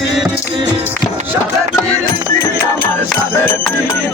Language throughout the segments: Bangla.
সাদের প্রীতি আমার সাদের প্রীতি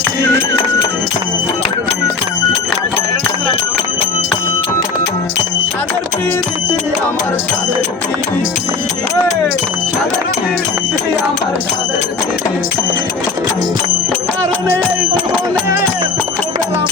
সাদের প্রীতি আমার সাদের প্রীতি সাদের প্রীতি আমার সাদের প্রীতি কারণে এই জীবনে দুঃখ পেলাম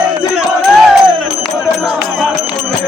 এই জীবনে দুঃখ পেলাম আমার মনে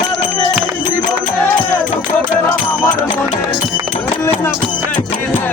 কারণে এই জীবনে দুঃখ পেলাম আমার মনে বুঝলি না বুঝে গেলে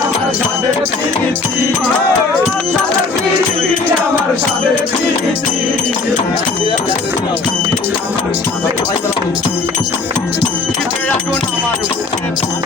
আমার সাদের প্রীতি সাদের প্রীতি আমার সাদের প্রীতি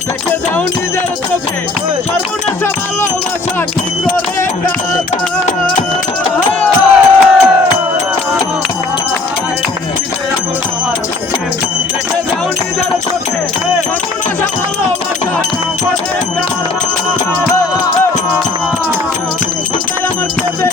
দেখে যাও নিজের চোখে সর্বনাশা ভালোবাসা কি করে দেখে যাও নিজের চোখে সর্বনাশা ভালোবাসা কি করে আমার কেঁদে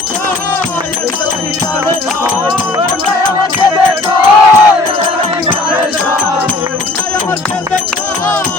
আমাকে দেখো আমার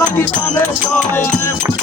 কেঁদে কি